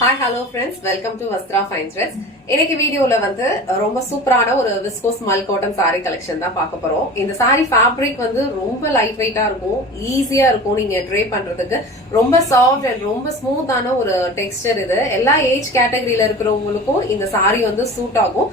Hi hello friends, welcome to Vastra fine threads. இன்னைக்கு வீடியோல வந்து ரொம்ப சூப்பரான ஒரு விஸ்கோஸ் மல் காட்டன் சாரி கலெக்ஷன் தான் பார்க்க போறோம். இந்த சாரி ஃபேப்ரிக் வந்து ரொம்ப லைட் வெயிட்டா இருக்கும், ஈஸியா இருக்கும் நீங்க ட்ரே பண்றதுக்கு. ரொம்ப சாஃப்ட் அண்ட் ரொம்ப ஸ்மூத்தான ஒரு டெக்ஸ்டர். இது எல்லா ஏஜ் கேட்டகரியில இருக்கிறவங்களுக்கும் இந்த சாரி வந்து சூட் ஆகும்.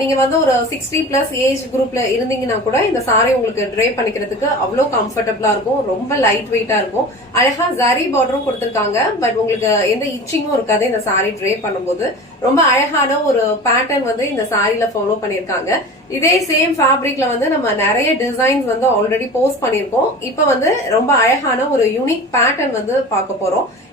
நீங்க வந்து ஒரு 60+ ஏஜ் குரூப்ல இருந்தீங்கன்னா கூட இந்த சாரி உங்களுக்கு ட்ரே பண்ணிக்கிறதுக்கு அவ்வளவு கம்ஃபர்டபுளா இருக்கும். ரொம்ப லைட் வெயிட்டா இருக்கும். அழகா ஜரி பார்டரும் கொடுத்திருக்காங்க. பட் உங்களுக்கு எந்த இச்சிங்கும் இருக்காது இந்த சாரி ட்ரே பண்ணும்போது. ரொம்ப அழகான ஒரு பேட்டர்ன் வந்து இந்த சாரில ஃபாலோ பண்ணிருக்காங்க. இதே சேம் ஃபேப்ரிக்ல வந்து நம்ம நிறைய டிசைன்ஸ் வந்து ஆல்ரெடி போஸ்ட் பண்ணிருக்கோம். இப்ப வந்து ரொம்ப அழகான ஒரு யூனிக் பேட்டர்ன் வந்து பார்க்க போறோம்.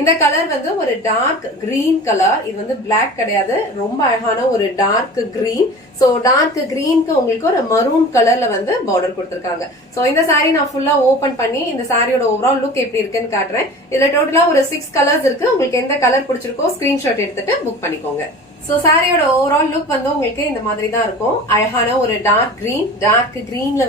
இந்த கலர் வந்து ஒரு டார்க் கிரீன் கலர். இது வந்து பிளாக் கிடையாது, ரொம்ப அழகான ஒரு டார்க் கிரீன். சோ டார்க் கிரீனுக்கு உங்களுக்கு ஒரு மரூன் கலர்ல வந்து பார்டர் கொடுத்திருக்காங்க. சோ இந்த சாரி நான் ஃபுல்லா ஓபன் பண்ணி இந்த சாரியோட ஓவரால் லுக் எப்படி இருக்குன்னு காட்டுறேன். இதுல டோட்டலா ஒரு 6 கலர்ஸ் இருக்கு. உங்களுக்கு எந்த கலர் பிடிச்சிருக்கோ ஸ்கிரீன்ஷாட் எடுத்துட்டு புக் பண்ணிக்கோங்க. சோ சாரியோட ஓவரால் லுக் வந்து உங்களுக்கு இந்த மாதிரி தான் இருக்கும். அழகான ஒரு டார்க் கிரீன்ல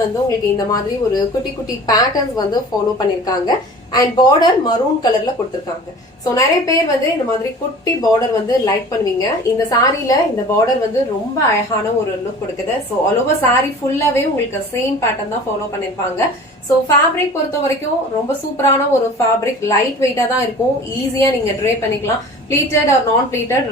வந்து உங்களுக்கு இந்த மாதிரி ஒரு குட்டி குட்டி பேட்டர்ன்ஸ் வந்து ஃபாலோ பண்ணிருக்காங்க. அண்ட் பார்டர் மரூன் கலர்ல கொடுத்திருக்காங்க. சோ நிறைய பேர் வந்து இந்த மாதிரி குட்டி பார்டர் வந்து லைக் பண்ணுவீங்க. இந்த சாரில இந்த பார்டர் வந்து ரொம்ப அழகான ஒரு லுக் கொடுக்குது. சோ ஆல் ஓவர் சாரி ஃபுல்லாவே உங்களுக்கு சேம் பேட்டர்ன் தான் ஃபாலோ பண்ணிருப்பாங்க. சோ ஃபேப்ரிக் பொறுத்த வரைக்கும் ரொம்ப சூப்பரான ஒரு ஃபேப்ரிக், லைட் வெயிட்டா தான் இருக்கும். ஈஸியா நீங்க ட்ரே பண்ணிக்கலாம். ப்ளீட்டட் ஆர் நான் ப்ளீட்டட்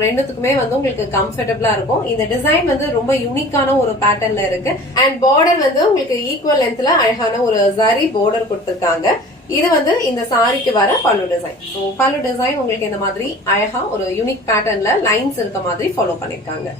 ரெண்டுத்துக்குமே வந்து உங்களுக்கு கம்ஃபர்டபுளா இருக்கும். இந்த டிசைன் வந்து ரொம்ப யூனிக்கான ஒரு பேட்டர்ன்ல இருக்கு. அண்ட் பார்டர் வந்து உங்களுக்கு ஈக்குவல் லென்த்ல அழகான ஒரு ஜரி பார்டர் கொடுத்திருக்காங்க. இது வந்து இந்த சாரிக்கு வர பல்லு டிசைன். சோ பல்லு டிசைன் உங்களுக்கு இந்த மாதிரி அழகா ஒரு யூனிக் பேட்டர்ன்ல லைன்ஸ் இருக்க மாதிரி ஃபாலோ பண்ணிருக்காங்க.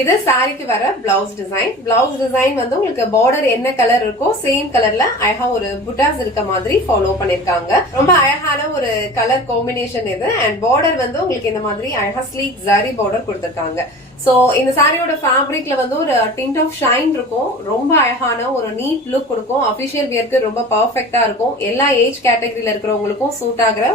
இது சாரிக்கு வர பிளவுஸ் டிசைன். பிளவுஸ் டிசைன் வந்து உங்களுக்கு பார்டர் என்ன கலர் இருக்கோ சேம் கலர்ல அழகா ஒரு புட்டாஸ் இருக்க மாதிரி ஃபாலோ பண்ணிருக்காங்க. ரொம்ப அழகான ஒரு கலர் காம்பினேஷன் இது. அண்ட் பார்டர் வந்து உங்களுக்கு இந்த மாதிரி அழகா ஸ்லீக் ஜரி பார்டர் கொடுத்திருக்காங்க. சோ இந்த சாரியோட ஃபேப்ரிக்ல வந்து ஒரு டிண்ட் ஆஃப் ஷைன் இருக்கும். ரொம்ப அழகான ஒரு நீட் லுக் கொடுக்கும். அபிஷியல் வியர்க்கு ரொம்ப பர்ஃபெக்டா இருக்கும். எல்லா ஏஜ் கேட்டகரியில இருக்கிறவங்களுக்கும் சூட் ஆகுற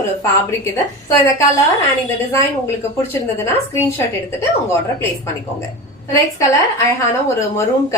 ஒரு ஃபேப்ரிக் இது. சோ இந்த கலர் அண்ட் இந்த டிசைன் உங்களுக்கு பிடிச்சிருந்ததுன்னா ஸ்கிரீன்ஷாட் எடுத்துட்டு உங்க ஆர்டர் பிளேஸ் பண்ணிக்கோங்க. நெக்ஸ்ட் கலர் அழகான ஒரு மரூன்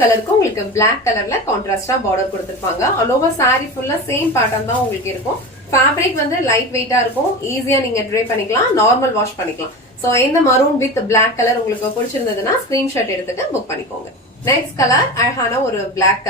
கலருக்கு உங்களுக்கு பிளாக் கலர்ல கான்ட்ராஸ்டா பார்டர் கொடுத்திருப்பாங்க. ஆல் ஓவர் சாரி ஃபுல்லா சேம் பேட்டர்ன் தான் உங்களுக்கு இருக்கும். ஃபேப்ரிக் வந்து லைட் வெயிட்டா இருக்கும். ஈஸியா நீங்க ட்ரே பண்ணிக்கலாம், நார்மல் வாஷ் பண்ணிக்கலாம். சோ இந்த மரூன் வித் பிளாக் கலர் உங்களுக்கு பிடிச்சிருந்ததுன்னா ஸ்கிரீன்ஷாட் எடுத்துட்டு புக் பண்ணிக்கோங்க. நெக்ஸ்ட் கலர் அழகான ஒரு பிளாக்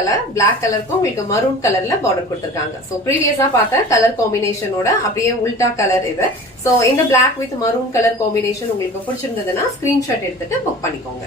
கலருக்கும் உங்களுக்கு மரூன் கலர்ல பார்டர் கொடுத்திருக்காங்க. சோ ப்ரீவியஸா பார்த்த கலர் காம்பினேஷனோட அப்படியே உல்டா கலர் இது. சோ இந்த black with maroon colour combination உங்களுக்கு பிடிச்சிருந்ததுன்னா ஸ்கிரீன்ஷாட் எடுத்துட்டு புக் பண்ணிக்கோங்க.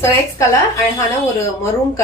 சோ நெக்ஸ்ட் கலர் அழகான ஒரு மரூன்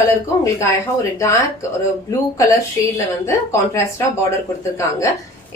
கலருக்கு உங்களுக்கு அழகா ஒரு டார்க் ஒரு ப்ளூ கலர் ஷேட்ல வந்து கான்ட்ராஸ்டா பார்டர் கொடுத்திருக்காங்க.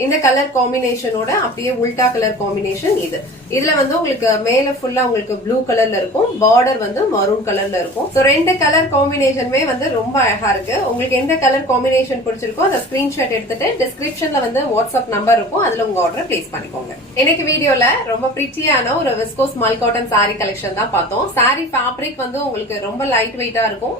இந்த கலர் காம்பினேஷனோட அப்படியே உல்டா கலர் காம்பினேஷன் இது. இதுல வந்து உங்களுக்கு மேல ஃபுல்லா உங்களுக்கு ப்ளூ கலர்ல இருக்கும், பார்டர் வந்து மரூன் கலர்ல இருக்கும். சோ ரெண்டு கலர் காம்பினேஷனுமே வந்து ரொம்ப அழகா இருக்கு. உங்களுக்கு எந்த கலர் காம்பினேஷன் பிடிச்சிருக்கோ அந்த ஸ்கிரீன்ஷாட் எடுத்துட்டு டிஸ்கிரிப்ஷன்ல வந்து வாட்ஸ்அப் நம்பர் இருக்கும், அதுல உங்க ஆர்டர் பிளேஸ் பண்ணிக்கோங்க. இன்னைக்கு வீடியோல ரொம்ப பிரிட்டியான ஒரு விஸ்கோஸ் மல் காட்டன் சாரி கலெக்ஷன் தான் பார்த்தோம். சாரி ஃபேப்ரிக் வந்து உங்களுக்கு ரொம்ப லைட் வெயிட்டா இருக்கும்.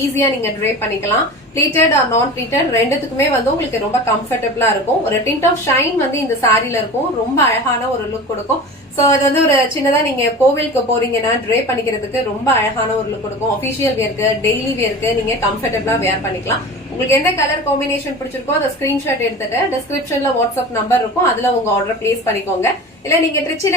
ஈஸியா நீங்க ட்ரே பண்ணிக்கலாம். ப்ளீட்டட் ஆர் நான் ப்ளீட்டட் ரெண்டுத்துக்குமே வந்து உங்களுக்கு ரொம்ப கம்ஃபர்டபுளா இருக்கும். ஒரு டிண்ட் ஆஃப் ஷைன் வந்து இந்த சாரில இருக்கும். ரொம்ப அழகான ஒரு லுக் கொடுக்கும். சோ இது வந்து ஒரு சின்னதா நீங்க கோவிலுக்கு போறீங்கன்னா ட்ரே பண்ணிக்கிறதுக்கு ரொம்ப அழகான ஒரு லுக் கொடுக்கும். அபிஷியல் வியர்க்கு, டெய்லி வியர்க்கு நீங்க கம்ஃபர்டபுளா வேர் பண்ணிக்கலாம். உங்களுக்கு எந்த கலர் காம்பினேஷன் பிடிச்சிருக்கோ அதை ஸ்கிரீன்ஷாட் எடுத்துட்டு டிஸ்கிரிப்ஷன்ல வாட்ஸ்அப் நம்பர் இருக்கும், அதுல உங்க ஆர்டர் பிளேஸ் பண்ணிக்கோங்க. இல்ல நீங்க ட்ரிச்சில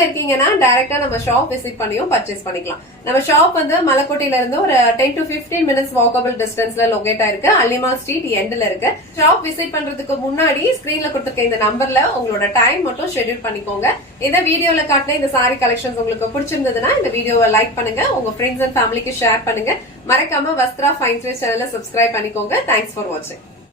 இருக்கீங்கன்னா டைரக்டா நம்ம ஷாப் விசிட் பண்ணியும் பர்ச்சேஸ் பண்ணிக்கலாம். நம்ம ஷாப் வந்து மலக்கோட்டையில இருந்து ஒரு 10 to 15 மினிட்ஸ் வாக்கபிள் டிஸ்டன்ஸ்ல லொகேட் ஆயிருக்கு. அல்லிமா ஸ்ட்ரீட் எண்ட்ல இருக்கு. ஷாப் விசிட் பண்றதுக்கு முன்னாடி ஸ்கிரீன்ல கொடுத்திருக்க இந்த நம்பர்ல உங்களோட டைம் மட்டும் ஷெட்யூல் பண்ணிக்கோங்க. இந்த வீடியோல காட்டின இந்த சாரி கலெக்ஷன்ஸ் உங்களுக்கு பிடிச்சிருந்ததுன்னா இந்த வீடியோவை லைக் பண்ணுங்க, உங்க ஃப்ரெண்ட்ஸ் அண்ட் ஃபேமிலிக்கு ஷேர் பண்ணுங்க. மறக்காம வஸ்த்ரா ஃபைன் த்ரெட்ஸ் சேனலை சப்ஸ்கிரைப் பண்ணிக்கோங்க. தேங்க்ஸ் ஃபார் வாட்சிங்.